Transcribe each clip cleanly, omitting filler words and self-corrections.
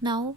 Now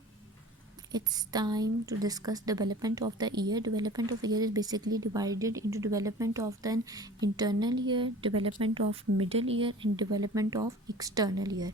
it's time to discuss development of the ear. Development of ear is basically divided into development of the internal ear, development of middle ear, and development of external ear.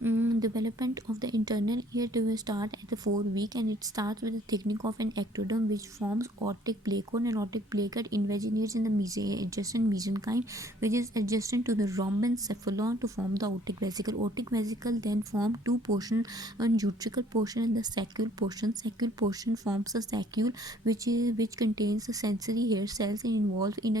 Development of the internal ear will start at the 4 week, and it starts with the thickening of an ectoderm which forms aortic placode, and aortic placode invaginates in the adjacent mesenchyme, which is adjacent to the rhombencephalon to form the aortic vesicle. Aortic vesicle then form two portions, an utricle portion and the saccule portion. Saccule portion forms a saccule which contains the sensory hair cells and involved in a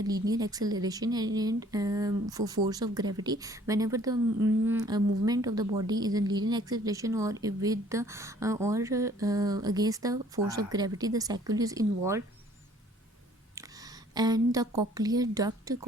linear acceleration and for force of gravity. Whenever the movement of the body is in linear acceleration or with the against the force of gravity, the saccule is involved. And the cochlear duct is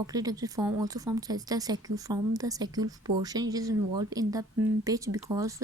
also formed as the saccule. From the saccule portion, it is involved in the pitch, because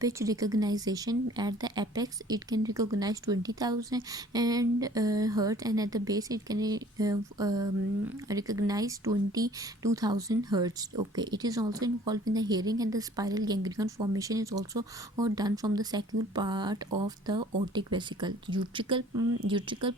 pitch recognition at the apex it can recognize 20,000 and hertz, and at the base it can recognize 22,000 hertz. Okay, it is also involved in the hearing, and the spiral ganglion formation is also done from the saccule part of the aortic vesicle. Utricle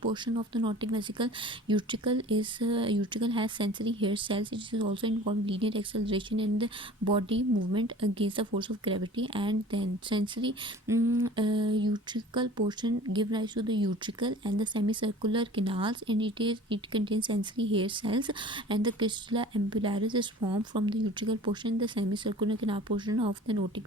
portion of the aortic vesicle. Utricle has sensory hair cells. It is also involved linear acceleration and the body movement against the force of gravity. And then sensory utricle portion give rise to the utricle and the semicircular canals, and it contains sensory hair cells, and the cristalla ampullaris is formed from the utricle portion, the semicircular canal portion of the aortic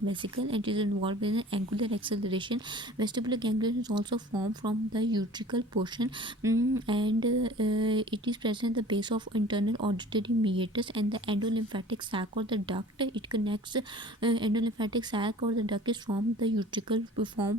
vesicle, and is involved in an angular acceleration. Vestibular ganglion is also formed from the utricle portion, and it is present at the base of internal auditory meatus and the endolymphatic sac or the duct. It connects endolymphatic sac or the duct is formed the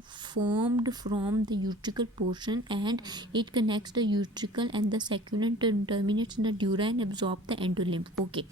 formed from the utricle portion, and it connects the utricle and the sacculum terminates in the dura and absorb the endolymph. Okay,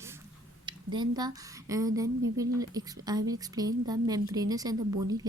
then I will explain the membranous and the bony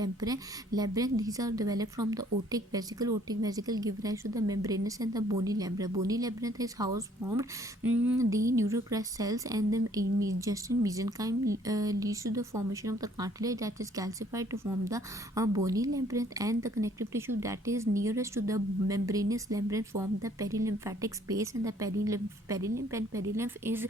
labyrinth. These are developed from the aortic vesicle. Aortic vesicle give rise to the membranous and the bony labyrinth. Bony labyrinth is how formed the neurocrest cells, and the adjacent mesenchyme leads to the formation of the cartilage that is calcified to form the bony labyrinth, and the connective tissue that is nearest to the membranous labyrinth form the perilymphatic space, and the perilymph is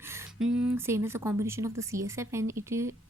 same as a combination of the CSF, and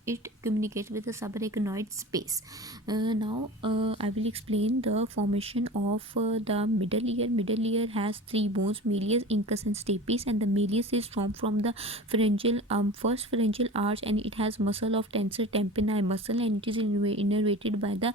it communicates with the subarachnoid space. Now I will explain the formation of the middle ear. Middle ear has three bones: malleus, incus, and stapes, and the malleus is formed from the pharyngeal first pharyngeal arch, and it has muscle of tensor tympani muscle, and it is innervated by the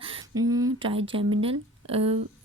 trigeminal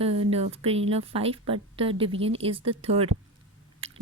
nerve, cranial 5, but the division is the third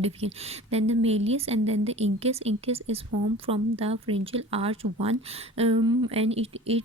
division. Then the malleus, and then the incus is formed from the pharyngeal arch 1, and it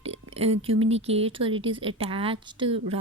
communicates, or it is attached with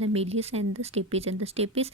the malleus and the stapes, and the stapes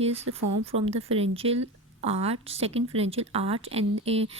is formed from the pharyngeal arch, second pharyngeal arch, and its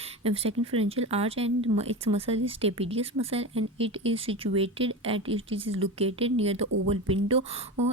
muscle is stapedius muscle, and it is located near the oval window,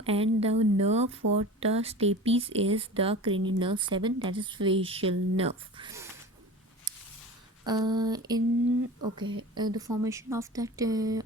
and the nerve for the stapes is the cranial nerve 7, that is facial nerve. The formation of that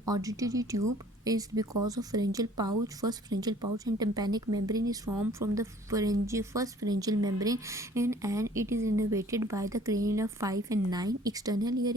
auditory tube is because of first pharyngeal pouch, and tympanic membrane is formed from the first pharyngeal membrane, and it is innervated by the cranial 5 and 9. External ear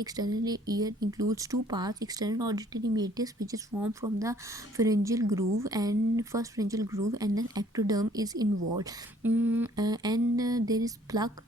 includes two parts: external auditory meatus, which is formed from the pharyngeal groove and first pharyngeal groove, and then ectoderm is involved, and there is plug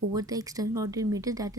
over the external auditory meatus that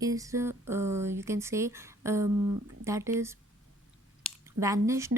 is you can say that is vanished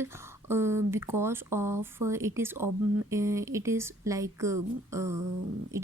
because of it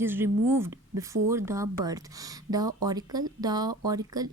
is removed before the birth. The auricle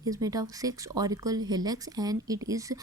is made of 6 auricle helix, and it is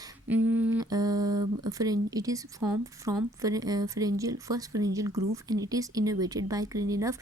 formed from first pharyngeal groove, and it is innervated by cranial of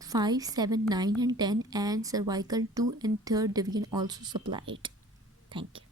5, 7, 9, and 10, and cervical 2 and 3rd division also supply it. Thank you.